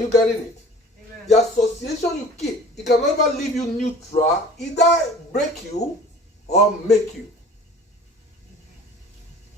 you getting it? Amen. The association you keep, it can never leave you neutral, either break you or make you.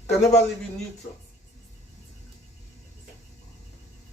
It can never leave you neutral.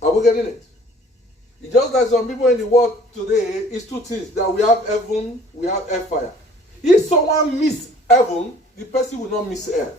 Are we getting it? It's just like some people in the world today, it's two things, that we have heaven, we have hellfire. If someone miss heaven, the person will not miss hell.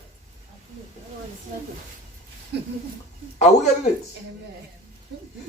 Are we getting it? Amen.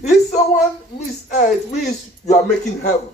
If someone miss hell, it means you are making heaven.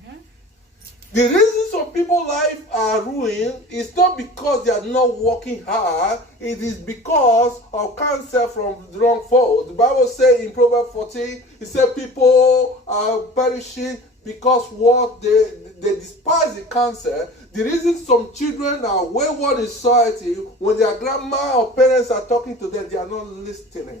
The reason some people's life are ruined is not because they are not working hard. It is because of cancer from the wrong fold. The Bible says in Proverbs 14, it says people are perishing because what they despise the cancer. The reason some children are wayward in society, when their grandma or parents are talking to them, they are not listening.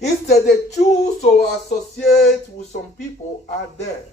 Instead, they choose to associate with some people out there.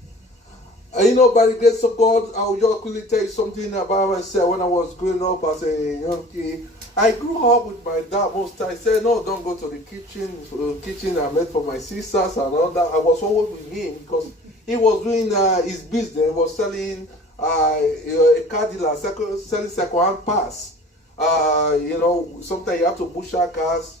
You know, by the grace of God, I will just quickly tell you something about myself. When I was growing up as a young kid, I grew up with my dad most times. He said, no, don't go to the kitchen. The kitchen I made for my sisters and all that. I was always with him because he was doing his business. He was selling a car dealer, selling second-hand parts. You know, sometimes you have to bush our cars.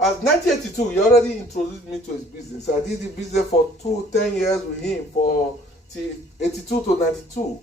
As 1982, he already introduced me to his business. I did the business for 10 years with him for 82 to 92.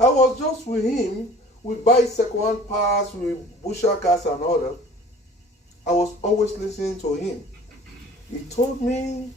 I was just with him. We buy second-hand parts, we butcher cars and all that. I was always listening to him. He told me,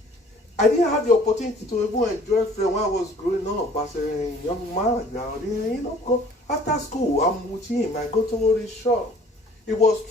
I didn't have the opportunity to even enjoy friends when I was growing up as a young man. You know, after school, I'm with him. I go to his shop. He was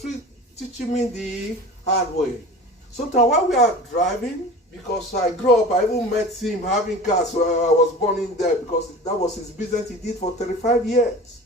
teaching me the hard way. Sometimes while we are driving, because I grew up, I even met him having cars when I was born in there because that was his business he did for 35 years.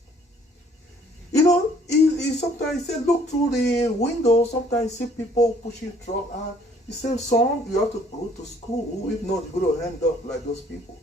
You know, he sometimes said, look through the window, sometimes see people pushing truck out. He said, son, you have to go to school. If not, you're going to end up like those people.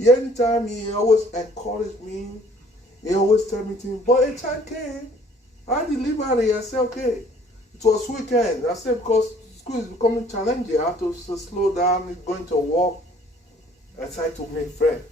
Anytime he always encouraged me, he always tell me things, but a time came, I delivered. I said, okay. It was weekend. I said, because school is becoming challenging, I have to slow down, going to work. I try to make friends.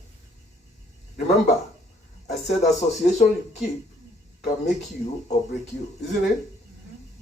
Remember, I said association you keep can make you or break you, isn't it?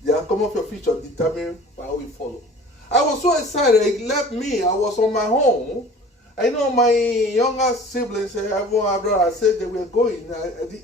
The outcome of your future determine by how you follow. I was so excited, it left me, I was on my own. I know my younger siblings, I said they were going.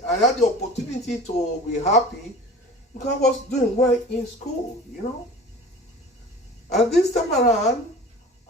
I had the opportunity to be happy because I was doing well in school, you know. And this time around,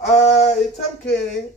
a time came,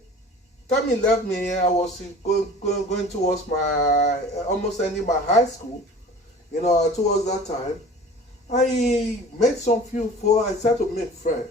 time he left me, I was going towards almost ending my high school, you know, towards that time. I met some few before I started to make friends.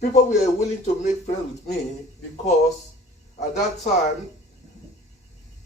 People were willing to make friends with me because at that time,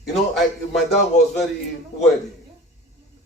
you know, my dad was very wealthy.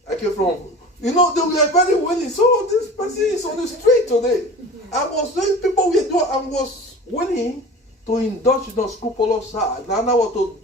I came from, you know, they were very willing. So this person is on the street today. I was doing, people were doing, I was willing to indulge in a scrupulous side. And I was to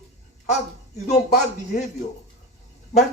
have, you know, bad behavior. My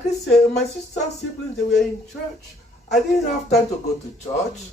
sister siblings, they were in church. I didn't have time to go to church.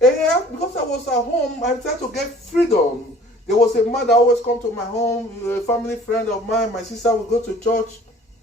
And because I was at home, I tried to get freedom. There was a man that always come to my home, a family friend of mine. My sister would go to church.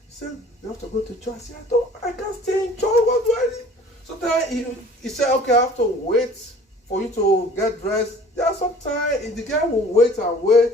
He said, you have to go to church. I said, I can't stay in church. What do I do? So then he said, okay, I have to wait for you to get dressed. There are sometimes the guy will wait and wait.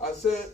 I said,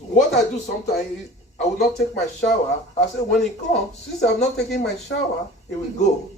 what I do sometimes, I will not take my shower. I said, when he comes, since I'm not taking my shower, he will go.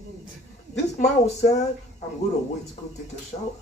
This man will say, I'm going to wait to go take a shower.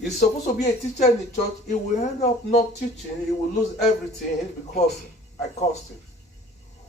He's supposed to be a teacher in the church. He will end up not teaching. He will lose everything because I caused him.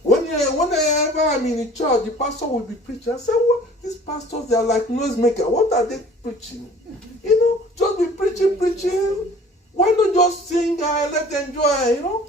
Whenever I'm in the church, the pastor will be preaching. I say, well, these pastors, they are like noisemakers. What are they preaching? You know, just be preaching. Why not just sing and let them enjoy, you know?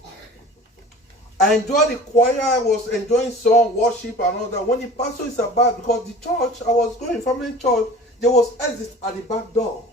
I enjoyed the choir. I was enjoying song, worship, and all that. When the pastor is about, because the church, I was going, family church, there was exit at the back door.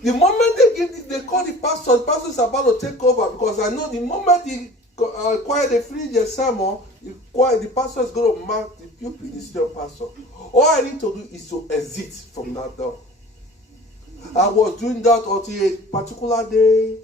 The moment they call the pastor is about to take over, because I know the moment the choir, they finish their sermon, the pastor is going to mark the pulpit, the senior pastor. All I need to do is to exit from that door. I was doing that until a particular day.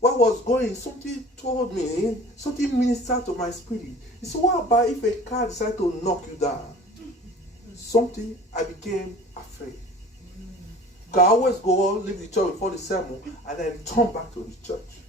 When I was going, something told me, something ministered to my spirit. He said, what about if a car decided to knock you down? Something, I became afraid. I always go leave the church before the sermon and then turn back to the church.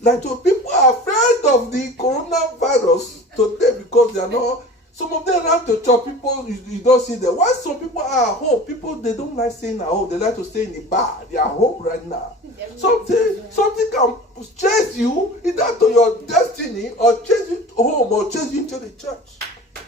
Like, so people are afraid of the coronavirus today because they are not. Some of them run to church. People you don't see them. Why some people are at home? People, they don't like staying at home. They like to stay in the bar. They are home right now. Something can chase you either to your destiny or chase you home or chase you into the church.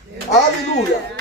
Yeah. Hallelujah.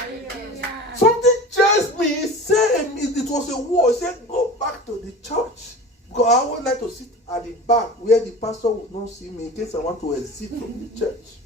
Yeah. Something chased me. It was a war. He said, go back to the church. Because I would like to sit at the back where the pastor would not see me in case I want to exit from the church.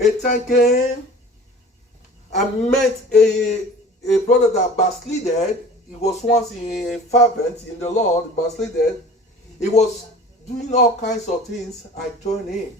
A time came, I met a brother that backslided. He was once a fervent in the Lord, backslided. He was doing all kinds of things. I joined him.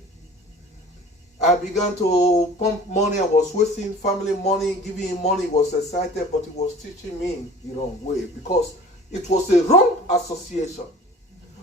I began to pump money. I was wasting family money, giving him money. He was excited, but he was teaching me the wrong way because it was a wrong association.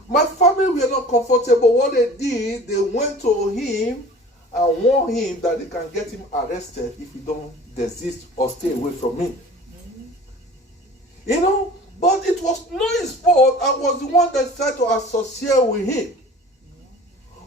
My family were not comfortable. What they did, they went to him and warned him that they can get him arrested if he don't desist or stay away from me. But it was not his fault. I was the one that tried to associate with him.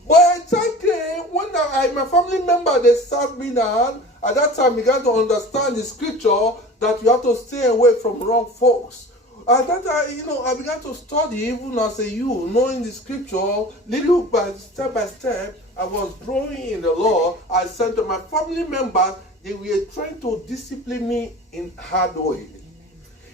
But a time came when my family member, they sat me down. At that time, I began to understand the scripture that you have to stay away from wrong folks. At that time, I began to study even as a youth, knowing the scripture, little by step, I was growing in the Lord. I said to my family members, they were trying to discipline me in hard way.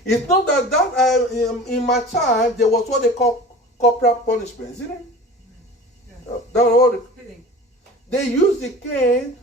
It's not that in my time, there was what they call corporal punishment, isn't it? Yeah. That was what they use the cane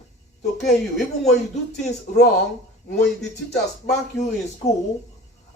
to cane you. Even when you do things wrong, when the teacher smack you in school,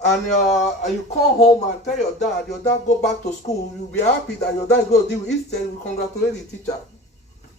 and you come home and tell your dad go back to school, you'll be happy that your dad is going to deal with it. Instead, you congratulate the teacher.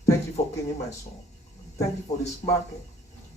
Thank you for caning my son. Thank you for the smacking.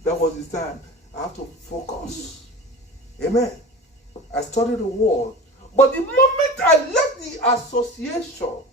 That was the time. I have to focus. Amen. I studied the word. But the moment I left the association,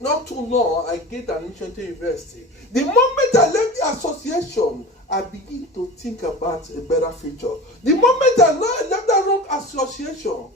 not too long, I get admission to university. The moment I left the association, I begin to think about a better future. The moment I left that wrong association,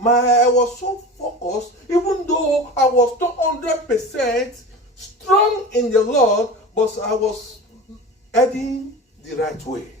I was so focused, even though I was not 100% strong in the Lord, but I was heading the right way.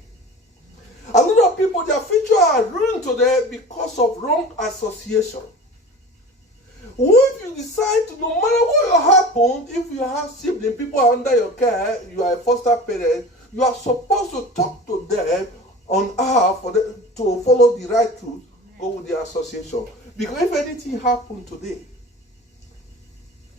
A lot of people, their future are ruined today because of wrong association. If you decide to, no matter what will happen, if you have siblings, people are under your care, you are a foster parent, you are supposed to talk to them on how for them to follow the right truth, go with the association. Because if anything happened today,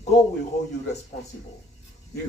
God will hold you responsible.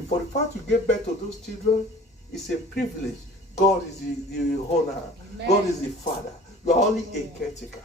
For the fact you gave birth to those children, it's a privilege. God is the owner. Amen. God is the father. You are only a caretaker.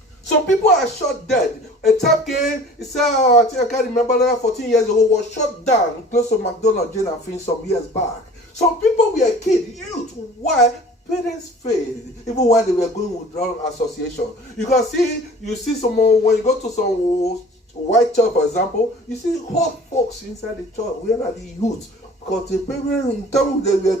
Some people are shot dead. A time came, he said, I think I can't remember that 14 years ago, was shot down close to McDonald's Jane and Finn some years back. Some people were kids, youth. Why? Parents failed, even while they were going with wrong association. You see someone, when you go to some white church, for example, you see hot folks inside the church. Where are the youth? Because the parents, in time they were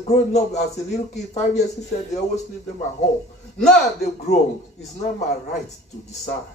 growing up as a little kid, 5 years, he said they always leave them at home. Now they've grown. It's not my right to decide.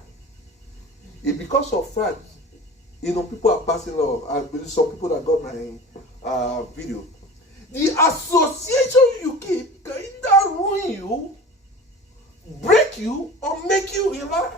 It's because of fact, people are passing off. I believe some people that got my video. The association you keep can either ruin you, break you, or make you in life.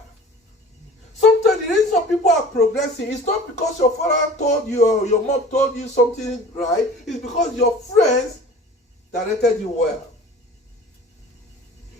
Sometimes the reason some people are progressing, it's not because your father told you or your mom told you something right. It's because your friends directed you well.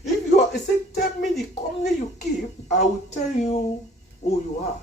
If you are, say, tell me the company you keep, I will tell you who you are.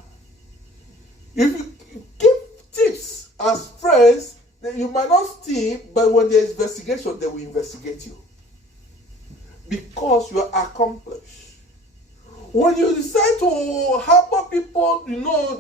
If you give tips as friends, then you might not steal, but when there is investigation, they will investigate you. Because you are accomplished. When you decide to harbor people,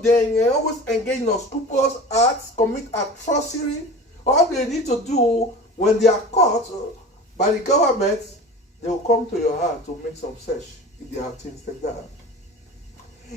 they always engage in unscrupulous acts, commit atrocity. All they need to do when they are caught by the government, they will come to your heart to make some search if they have things like that.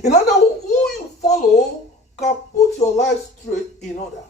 In other words, who you follow can put your life straight in order.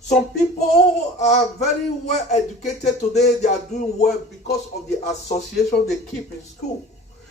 Some people are very well educated today. They are doing well because of the association they keep in school.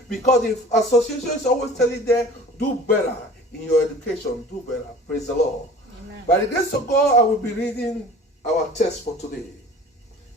Because the association is always telling them, do better in your education, do better. Praise the Lord. Amen. By the grace of God, I will be reading our text for today.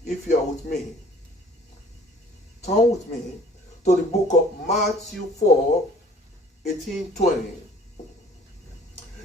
If you are with me, turn with me to the book of Matthew 4, 18-20.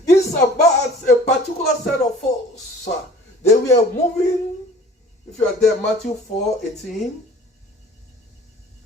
This is about a particular set of folks. They were moving, if you are there, Matthew 4, 18.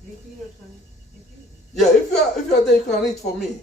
18 or 20? 18. Yeah, if you are there, you can read for me.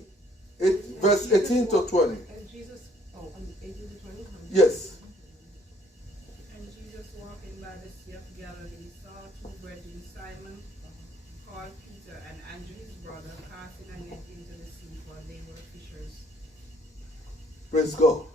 Verse 18 to 20. And Jesus, 18 to 20? Yes. And Jesus walking by the Sea of Galilee saw two brethren, Simon called Peter and Andrew his brother, casting a net into the sea, for they were fishers. Praise God.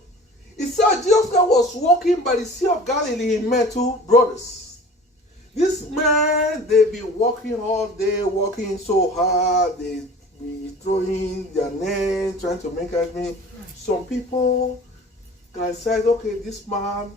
He said Jesus was walking by the Sea of Galilee. He met two brothers. This man, they've been walking all day, working so hard. They be throwing their nets, trying to make me. Some people can say, okay, this man,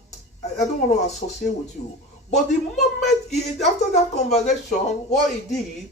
I don't want to associate with you. But the moment, after that conversation, what he did,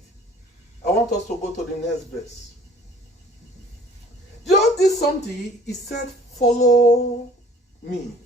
I want us to go to the next verse. Jesus did something. He said, follow me.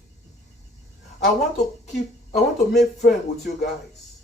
I want to make friends with you guys.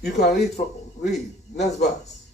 You can read next verse.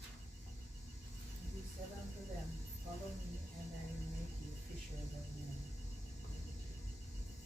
He said unto them, follow me, and I will make you fishers of men.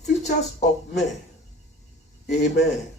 Fishers of men. Amen.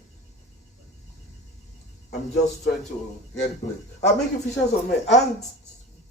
I'm just trying to get it place. I'll make you fishers of men. And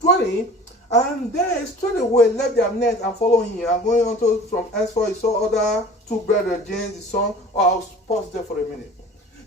20, and they straight away left their net and follow him. And going on to from henceforth, he saw other two brethren, James, his son. Oh, I'll pause there for a minute.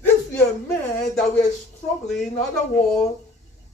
These were men that were struggling. In other words,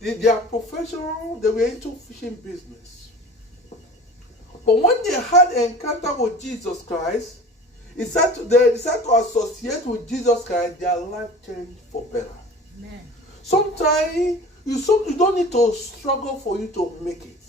they are professional, they were into fishing business. But when they had an encounter with Jesus Christ, they decided to associate with Jesus Christ, their life changed for better. Amen. Sometimes you don't need to struggle for you to make it.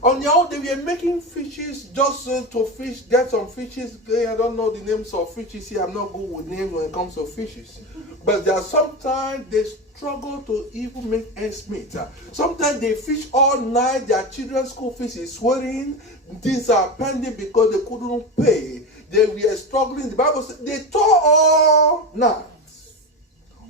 On your own, they were making fishes just to fish, get some fishes. I don't know the names of fishes here. I'm not good with names when it comes to fishes. But there are sometimes they struggle to even make ends meet. Sometimes they fish all night. Their children's school fees is swelling. Things are pending because they couldn't pay. They were struggling. The Bible says they toiled all night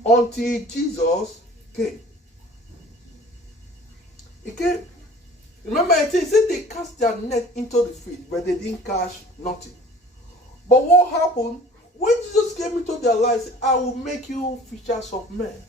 until Jesus came. He came. Remember, it said they cast their net into the fish, but they didn't catch nothing. But what happened? When Jesus came into their lives, he said, I will make you fishers of men.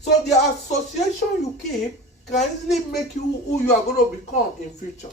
So the association you keep can easily make you who you are going to become in future.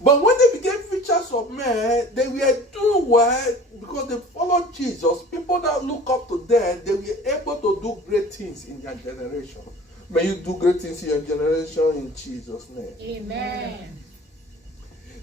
But when they became fishers of men, they were doing well because they followed Jesus. People that look up to them, they were able to do great things in their generation. May you do great things in your generation in Jesus' name. Amen.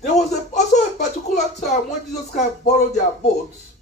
There was also a particular time when Jesus Christ borrowed their boats.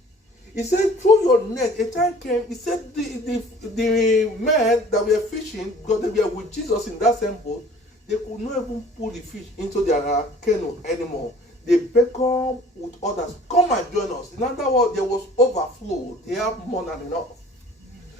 He said, through your net, a time came, he said the men that were fishing, because they were with Jesus in that same boat, they could not even pull the fish into their canoe anymore. They beckoned with others, come and join us. In other words, there was overflow. They have more than enough.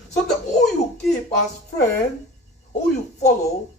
So the who you keep as friend, who you follow,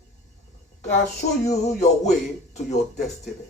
can show you your way to your destiny.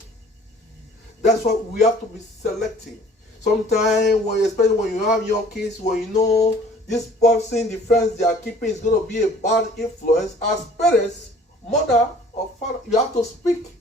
That's why we have to be selective. Sometimes, especially when you have young kids, when you know this person, the friends they are keeping is going to be a bad influence, as parents, mother or father, you have to speak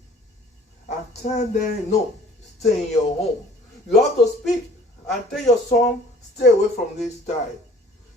and tell them, no, stay in your home. You have to speak and tell your son, stay away from this guy.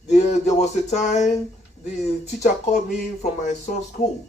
There was a time the teacher called me from my son's school.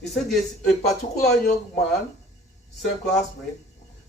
He said there's a particular young man, same classmate,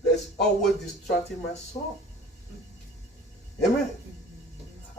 that's always distracting my son. Amen.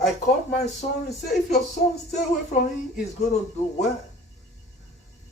I called my son and said, if your son stay away from him, he's going to do well.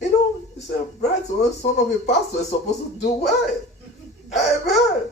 You know, he's a bright son of a pastor is supposed to do well. Amen.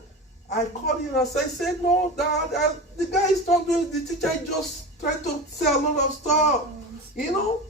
I called him and I said, no, Dad, the guy is not doing, the teacher is just trying to say a lot of stuff. You know,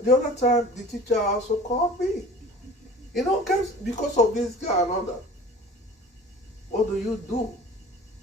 the other time, the teacher also called me. You know, guys, because of this guy and all that, what do you do?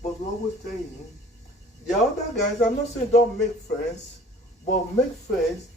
But we always tell him, the other guys, I'm not saying don't make friends, but make friends,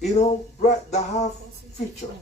you know, bright, that have future.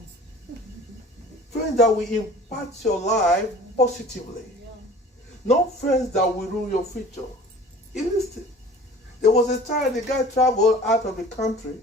Friends that will impact your life positively. Not friends that will ruin your future. Listen, there was a time the guy traveled out of the country.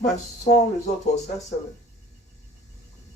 My son's result was excellent.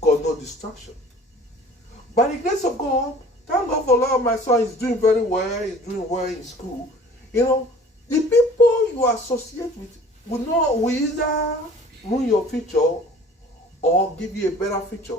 Got no distraction. By the grace of God, thank God for Lord, my son is doing very well. He's doing well in school. You know, the people you associate with will either ruin your future or give you a better future.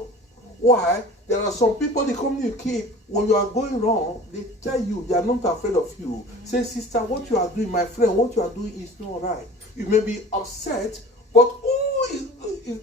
Why? There are some people the company you keep, when you are going wrong, they tell you they are not afraid of you. Say, sister, what you are doing, my friend, what you are doing is not right. You may be upset, but who is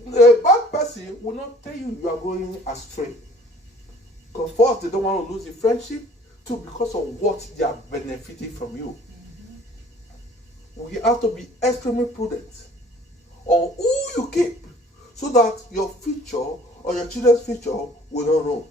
a bad person will not tell you you are going astray. Because first, they don't want to lose the friendship. Two, because of what they are benefiting from you. We have to be extremely prudent on who you keep so that your future or your children's future will not ruin.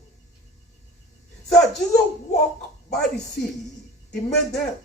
So Jesus walked by the sea. He met them.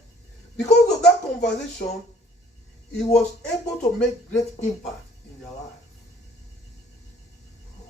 Because of that conversation, he was able to make great impact in their life.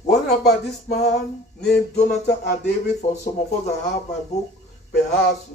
What about this man named Jonathan and David? For some of us that have my book, perhaps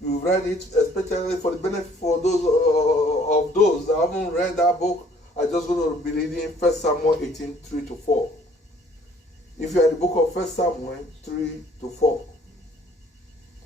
you've read it, especially for the benefit for those of those that haven't read that book. I just going to be reading 1 Samuel 18, 3-4. If you are in the book of 1 Samuel 3-4,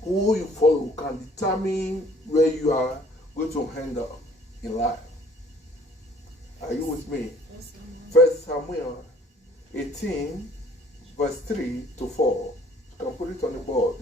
who you follow can determine where you are going to end up in life. Are you with me? 1 Samuel 18, verse 3-4. You can put it on the board.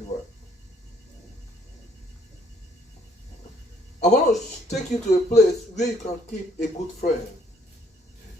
I want to take you to a place where you can keep a good friend.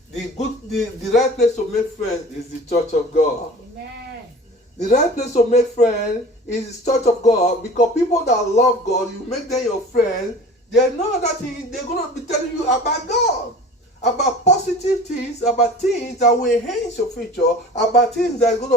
The right place to make friends is the church of God. Amen. The right place to make friends is the church of God, because people that love God, you make them your friend, they know that they're going to be telling you about God, about positive things, about things that will enhance your future, about things that are going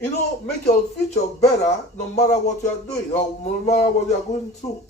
to, make your future better no matter what you are doing or no matter what you are going through.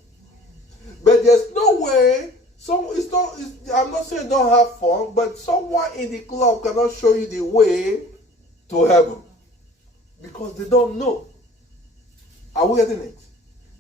But there's no way. I'm not saying don't have fun, but someone in the club cannot show you the way to heaven because they don't know. Are we getting it?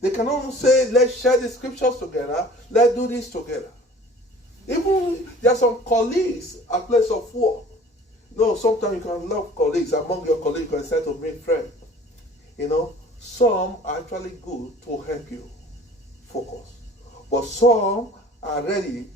They cannot say, let's share the scriptures together, let's do this together. Even there are some colleagues at place of work. Sometimes you can love colleagues. Among your colleagues, you can start to make friends. Some are actually good to help you focus. But some are ready.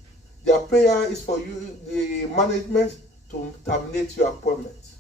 Their prayer is for you, the management, to terminate your appointment.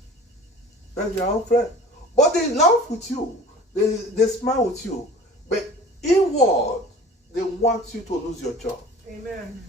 That's your own friend. But they laugh with you. They smile with you. But inward, they want you to lose your job. Amen.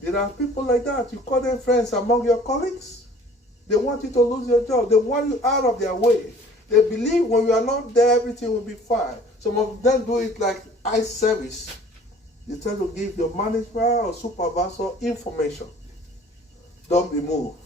There are people like that. You call them friends among your colleagues. They want you to lose your job. They want you out of their way. They believe when you are not there, everything will be fine. Some of them do it like eye service. They try to give your manager or supervisor information. Don't be moved.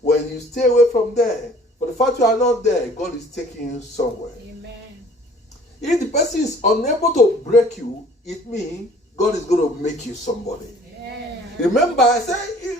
When you stay away from there, for the fact you are not there, God is taking you somewhere. Amen. If the person is unable to break you, it means God is going to make you somebody. Yeah. Remember, I said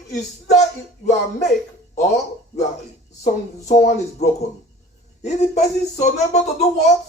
it's that you are make or you are someone is broken. If the person is unable to do what?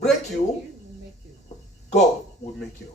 Break you, God will make you.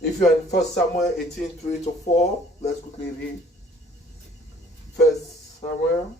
If you are in 1 Samuel 18, 3-4, let's quickly read. 1 Samuel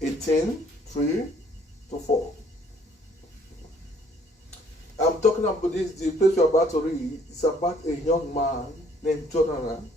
18, 3-4. I'm talking about this, the place you're about to read. It's about a young man named Jonathan.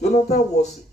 Jonathan was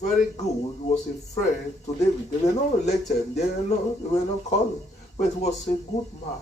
very good. He was a friend to David. They were not related. They were not cousins. But he was a good man.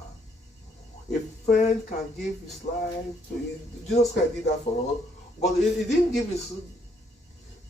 A friend can give his life to you. Jesus Christ did that for us. But he didn't give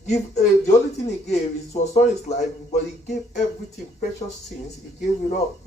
the only thing he gave was not his life, but he gave everything, precious things, he gave it up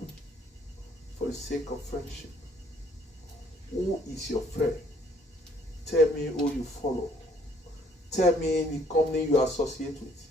for the sake of friendship. Who is your friend? Tell me who you follow. Tell me the company you associate with.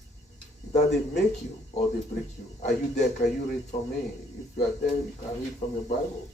That they make you or they break you. Are you there? Can you read from me? If you are there, you can read from your Bible.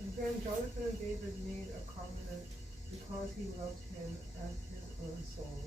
And then Jonathan and David made a covenant because he loved him as his own soul.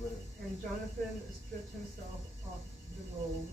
Right. And Jonathan stripped himself of the robe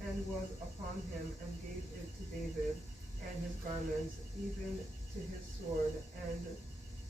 and was upon him and gave it to David and his garments, even to his sword and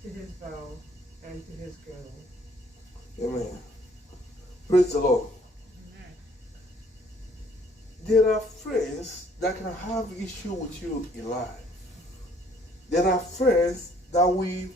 to his bow and to his girdle. Amen. Praise the Lord. Amen. There are friends that can have issue with you in life. There are friends that will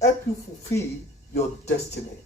help you fulfill your destiny.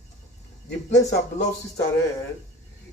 The place our beloved sister read,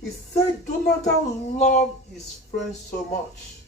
it said Jonathan loved his friends so much.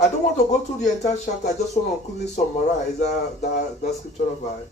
I don't want to go through the entire chapter. I just want to quickly summarize that scripture verse.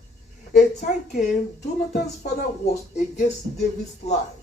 A time came, Jonathan's father was against David's life.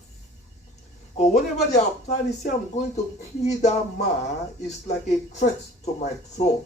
Because whenever they are planning, say, I'm going to kill that man, it's like a threat to my throne.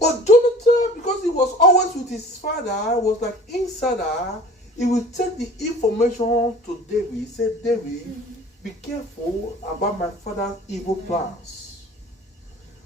But Jonathan, because he was always with his father, was like insider, he will take the information to David. He said, David, be careful about my father's evil plans.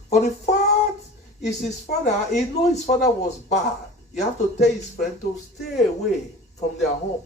For the fact is his father, he knows his father was bad. You have to tell his friend to stay away from their home.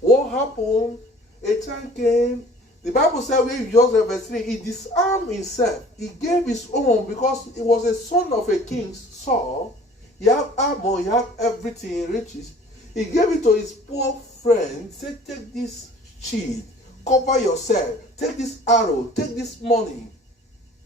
What happened? A time came, the Bible said, when you just read verse 3, he disarmed himself. He gave his own because he was a son of a king, Saul. He had armor, he had everything, riches. He gave it to his poor friend. Said, take this shield, cover yourself, take this arrow, take this money.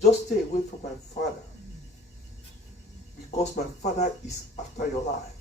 Just stay away from my father. Because my father is after your life.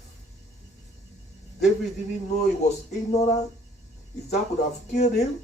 David didn't know he was ignorant. If that could have killed him.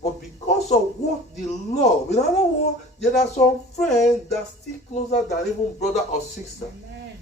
But because of what the love, in other words, there are some friends that stick closer than even brother or sister. Amen.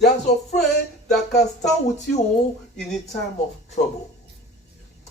There are some friends that can stand with you in a time of trouble.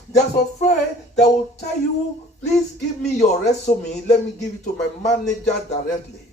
There are some friends that will tell you, please give me your resume, let me give it to my manager directly.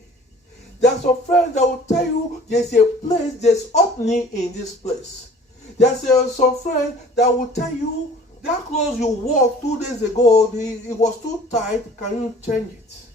There are some friends that will tell you, there's a place, there's opening in this place. There's some friends that will tell you, that clothes you wore 2 days ago, it was too tight, can you change it?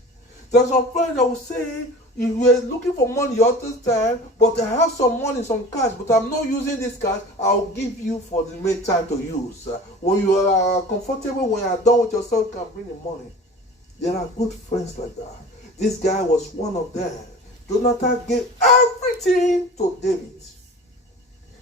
There's some friends that will say, you were looking for money all this time, but I have some money, some cash, but I'm not using this cash, I'll give you for the main time to use. When you are comfortable, when you are done with yourself, you can bring the money. There are good friends like that. This guy was one of them. Jonathan gave everything to David.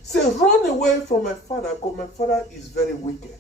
Say, run away from my father, because my father is very wicked.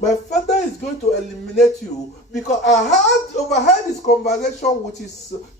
My father is going to eliminate you because I overheard his conversation with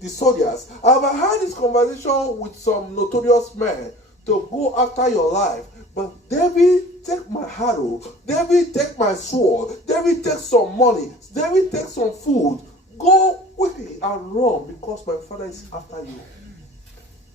the soldiers. I overheard his conversation with some notorious men to go after your life. But David, take my arrow. David, take my sword. David, take some money. David, take some food. Go quickly and run because my father is after you.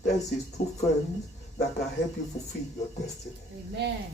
There's his true friends that can help you fulfill your destiny. Amen.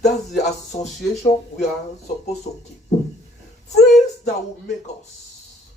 That's the association we are supposed to keep. Friends that will make us.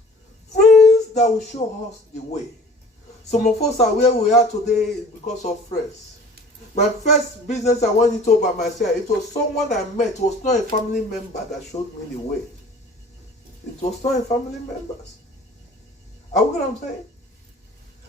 Friends that will show us the way. Some of us are where we are today because of friends. My first business I went into by myself, it was someone I met. It was not a family member that showed me the way. It was not a family member. Are you get what I'm saying?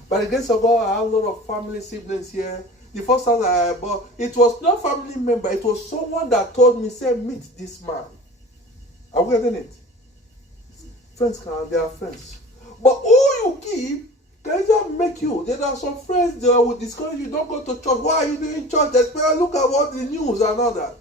By the grace of God, I have a lot of family siblings here. The first house I bought, it was not family member. It was someone that told me, say, meet this man. Are we getting it? Friends they are friends. But who you keep can just make you. There are some friends that will discourage you. Don't go to church. Why are you doing church? Look at what the news and all that.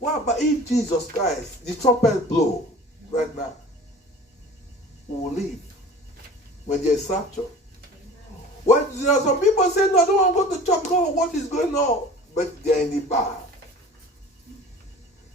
Why? But if Jesus Christ, the trumpet blow right now, we will leave when there is rapture. Well, there are some people saying, no, I don't want to go to church. God, what is going on? But they're in the bar.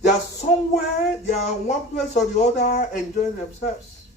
They are somewhere, they are in one place or the other enjoying themselves.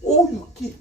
All you keep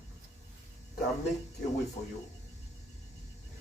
can make a way for you.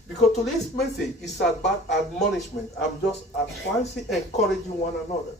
Because today's message is about admonishment. I'm just advising, encouraging one another.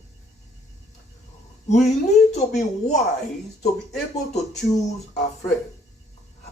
We need to be wise to be able to choose a friend.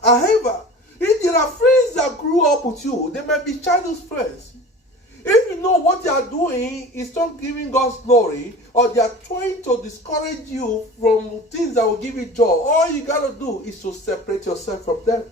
However, if there are friends that grew up with you, they might be childhood friends. If you know what they are doing is not giving God's glory, or they are trying to discourage you from things that will give you joy, all you got to do is to separate yourself from them.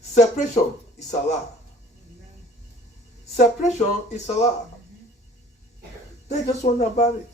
Separation is allowed. Separation is allowed. They just wonder about it.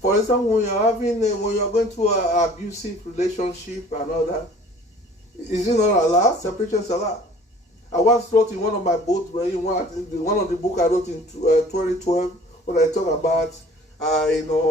For example, when you're going through an abusive relationship and all that, is it not allowed? Separation is allowed. I once wrote in one of my books, one of the books I wrote in 2012, when I talk about,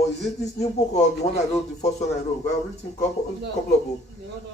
is it this new book or the one I wrote, the first one I wrote? I've written a couple of books.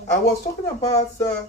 I was talking about, a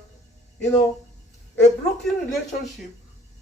broken relationship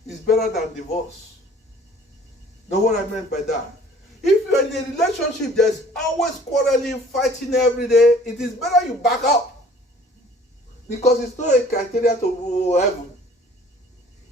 is better than divorce. Know what I meant by that? If you're in a relationship, there's always quarreling, fighting every day, it is better you back up. Because it's not a criteria to heaven.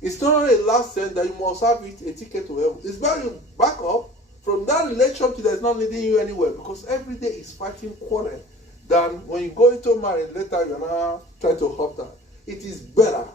It's not a last sentence that you must have a ticket to heaven. It's better you back up from that relationship that's not leading you anywhere, because every day is fighting quarrel than when you go into marriage later you're now trying to help that. It is better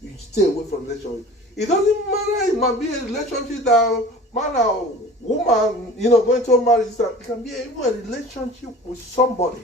you stay away from relationship. It doesn't matter, it might be a relationship that man or woman, going to marriage, it can be even a relationship with somebody.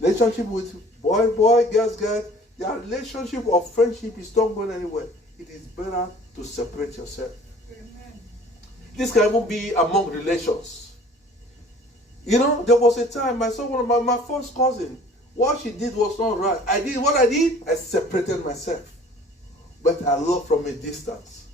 Relationship with boy, girl. Their relationship or friendship is not going anywhere. It is better to separate yourself. Amen. This can even be among relations. There was a time I saw one of my first cousin. What she did was not right. I separated myself. But I love from a distance.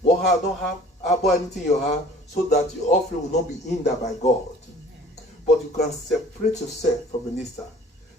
What I don't have about anything you have, so that your offering will not be hindered by God. But you can separate yourself from a distance.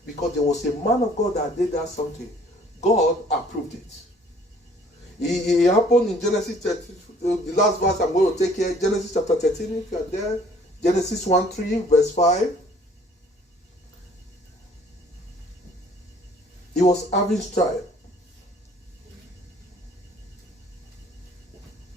Because there was a man of God that did that something. God approved it. It happened in Genesis 13, the last verse I'm going to take here, Genesis chapter 13, if you are there. Genesis 1:3, verse 5. He was having strife.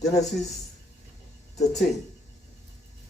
Genesis 13,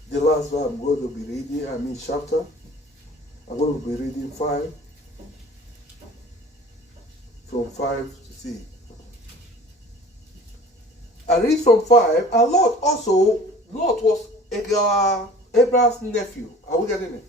the last verse I'm going to be reading, chapter. I'm going to be reading 5. From 5 to 6. I read from 5. And Lot was Abraham's nephew. Are we getting it?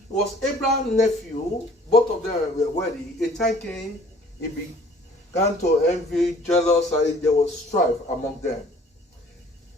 It was Abraham's nephew. Both of them were wealthy. A time came, he began to envy, jealous, and there was strife among them.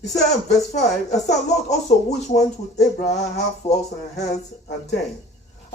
He said in verse 5, I said, Lot also, which went with Abraham, had flocks and herds and tents.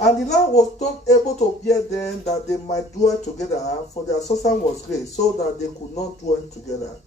And the land was not able to bear them, that they might dwell together, for their substance was great, so that they could not dwell together.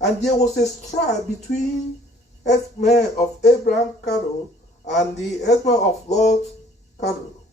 And there was a strife between herdsmen of Abraham's cattle and the herdsmen of Lot's cattle.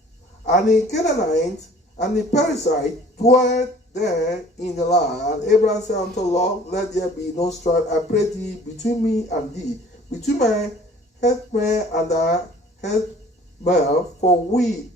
And the Canaanites and the Perizzites dwelt there in the land. And Abraham said unto Lot, let there be no strife, I pray thee, between me and thee, between my herdsmen and thy herdsmen. For we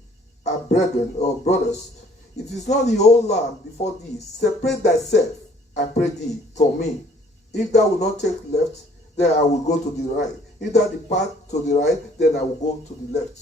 are brethren or brothers. It is not the whole land before thee. Separate thyself, I pray thee, from me. If thou wilt not take left, then I will go to the right. If thou depart to the right, then I will go to the left.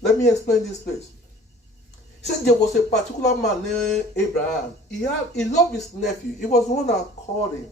Let me explain this place. He said there was a particular man named Abraham. He loved his nephew. He was the one that called him.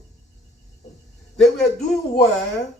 They were doing well.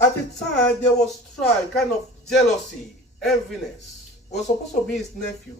At the time, there was strife, kind of jealousy, enviness. It was supposed to be his nephew.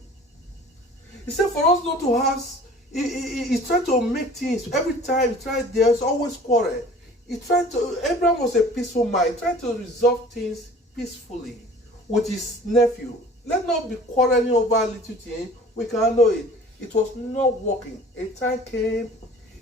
He said for us not to have, he's trying to make things, every time he tried, there's always quarrel. Abraham was a peaceful man, he tried to resolve things peacefully with his nephew. Let's not be quarreling over a little thing, we can handle it. It was not working. A time came,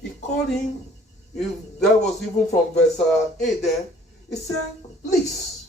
he called him, that was even from verse 8 there. He said, please,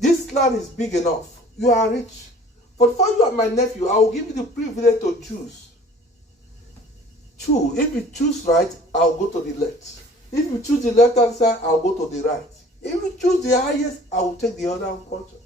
this land is big enough. You are rich. But for you are my nephew, I will give you the privilege to choose. Choose. If you choose right, I'll go to the left. If you choose the left hand side, I'll go to the right. If you choose the highest, I will take the other culture.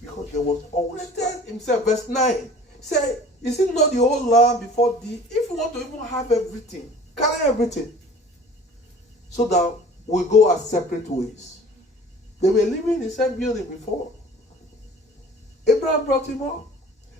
Because there was always that himself. Verse 9. He said, is it not the whole land before thee? If you want to even have everything, carry everything. So that we go our separate ways. They were living in the same building before. Abraham brought him up.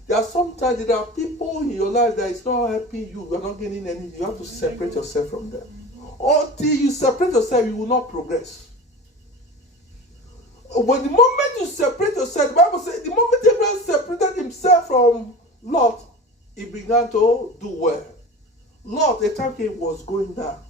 There are sometimes there are people in your life that is not helping you. You are not gaining anything. You have to separate yourself from them. Until you separate yourself, you will not progress. When the moment you separate yourself, the Bible says, the moment Abraham separated himself from Lot, he began to do well. Lot, the time came, was going down.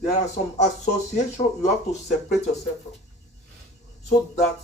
There are some associations you have to separate yourself from, so that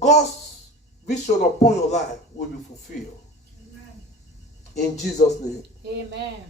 God's vision upon your life will be fulfilled. Amen. In Jesus' name. Amen.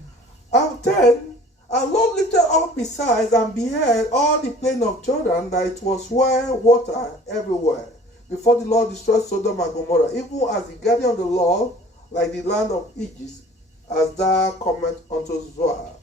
And 10, and Lot lifted up his eyes and beheld all the plain of Jordan, that it was well water everywhere, before the Lord destroyed Sodom and Gomorrah, even as the guardian of the Lord, like the land of Egypt, as thou comest unto Zoar.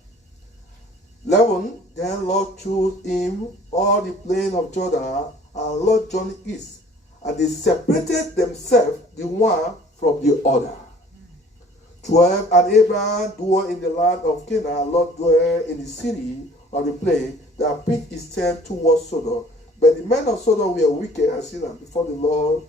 11, then Lord chose him all the plain of Jordan, and Lot journeyed east, and they separated themselves the one from the other. 12, and Abraham dwelt in the land of Canaan, Lot dwelt in the city of the plain that pitched his tent towards Sodom. But the men of Sodom were wicked and sinners before the Lord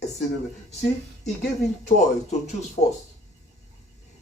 exceedingly. See, he gave him choice to choose first.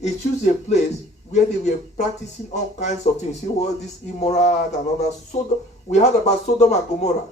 He chose a place where they were practicing all kinds of things. See what this immoral and other Sodom. We heard about Sodom and Gomorrah.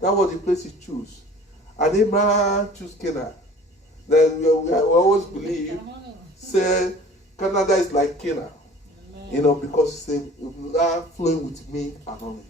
That was the place he chose. And Abraham chose Canaan. Then we always believe, say Canada is like Canaan. You know, because it's flowing with milk and honey.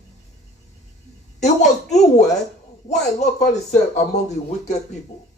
It was doing well while Lot found himself among the wicked people.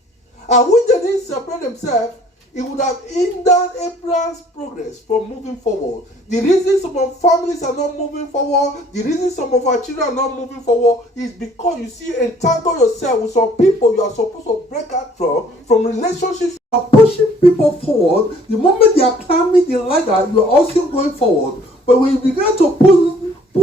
And when they didn't separate themselves, it would have hindered Abraham's progress from moving forward. The reason some of families are not moving forward, the reason some of our children are not moving forward, is because you see, entangle yourself with some people you are supposed to break out from relationships. You are pushing people forward. The moment they are climbing the ladder, you are also going forward. But when you begin to pull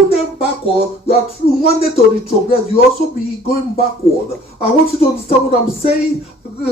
them backward, you are wanting to retrogress, you also be going backward. I want you to understand what I'm saying.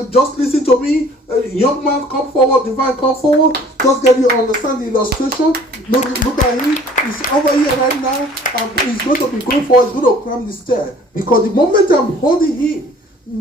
Just listen to me. Young man, come forward. Divine, come forward. Just get you understand the illustration. Look at him. He's over here right now, and he's going to be going forward. He's going to climb the stair. Because the moment I'm holding him,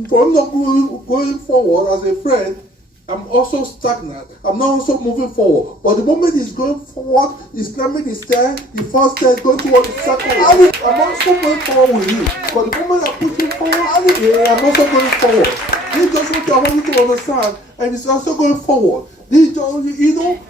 from not going forward as a friend, I'm also stagnant. I'm not also moving forward. But the moment he's going forward, he's climbing the stair, the first stair is going towards the second. I'm also going forward with you. But the moment I push him forward, I'm also going forward. This is just what I want you to understand. And it's also going forward. This is just, you know,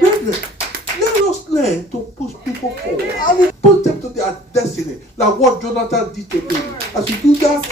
brethren, let us learn to push people forward. And push them to their destiny. Like what Jonathan did today. As you do that,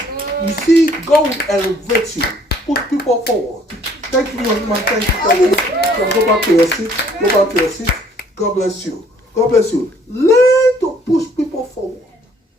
you see God will elevate you. Push people forward. Thank you, young man. Thank you. You can go back to your seat. Go back to your seat. God bless you. God bless you. Learn to push people forward.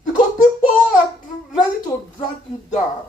Because people are ready to drag you down.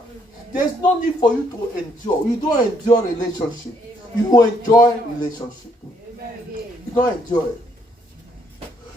There's no need for you to endure. You don't endure relationship. You enjoy relationship. You don't enjoy it.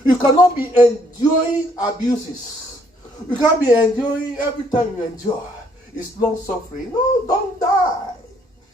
You cannot be enjoying abuses. You can't be enjoying every time you enjoy. It's long suffering. No, don't die.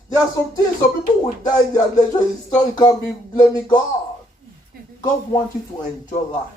There are some things, some people will die in their relationship. It's not, you can't be blaming God. God wants you to enjoy life.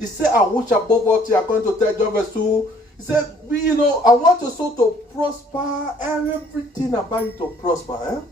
He said, I wish above all things, according to 3 John verse 2. He said, I want your soul to prosper, everything about you to prosper.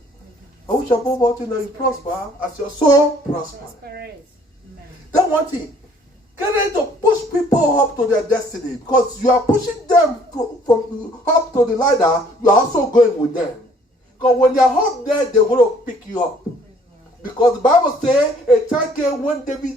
I wish above all things that you prosper as your soul prospers. That one thing. Get ready to push people up to their destiny. Because you are pushing them from up to the ladder, you are also going with them. Because when they are up there, they're going to pick you up. Because the Bible says, a time came when David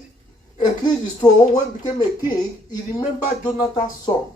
increased his throne, when he became a king, he remembered Jonathan's son.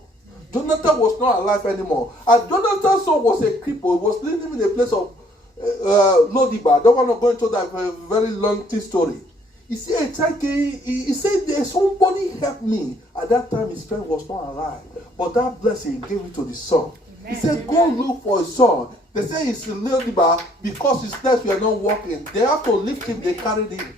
Jonathan was not alive anymore. And Jonathan's son was a cripple. He was living in a place of Lodibar. I don't want to go into that very lengthy story. He said, he said, there's somebody helped me. At that time, his friend was not alive. But that blessing gave it to the son. He said, go look for his son. They say he's in Lodibar because his legs were not working. They have to lift him, they carried him.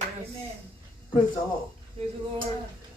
Yes. Praise the Lord. Praise the Lord.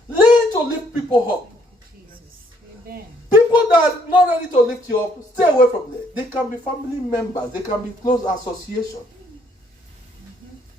Learn to lift people up. Jesus. Amen. People that are not ready to lift you up, stay away from them. They can be family members. They can be close association.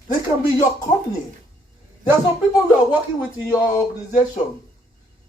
They can be your company. There are some people you are working with in your organization.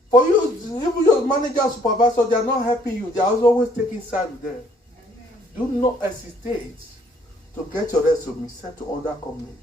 For you, even your manager, supervisor, they are not helping you. They are always taking side with them. Do not hesitate to get your resume sent to other company.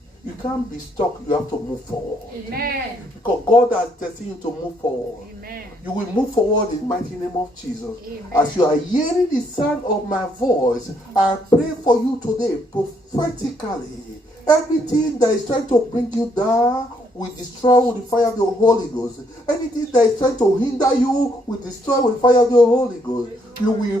You can't be stuck. You have to move forward. Amen. Because God has destined you to move forward. Amen. You will move forward in the mighty name of Jesus. Amen. As you are hearing the sound of my voice, I pray for you today prophetically. Everything that is trying to bring you down will destroy with the fire of your Holy Ghost. Anything that is trying to hinder you will destroy with the fire of your Holy Ghost. You will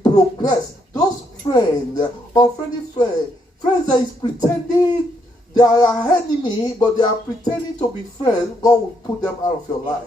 progress. Those friends or friends that is pretending they are enemy, but they are pretending to be friends, God will put them out of your life.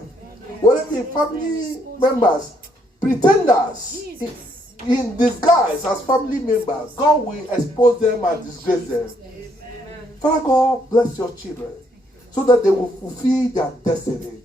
Whether the family members, pretenders, in disguise as family members, God will expose them and disgrace them. Father God, bless your children so that they will fulfill their destiny.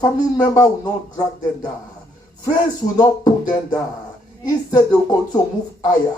Family member will not drag them down. Friends will not put them down. Instead, they will continue to move higher.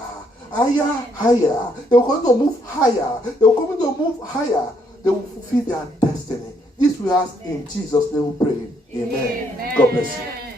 Higher. They will continue to move higher. They will continue to move higher. They will fulfill their destiny. This we ask in Jesus' name we pray. Amen. God bless you.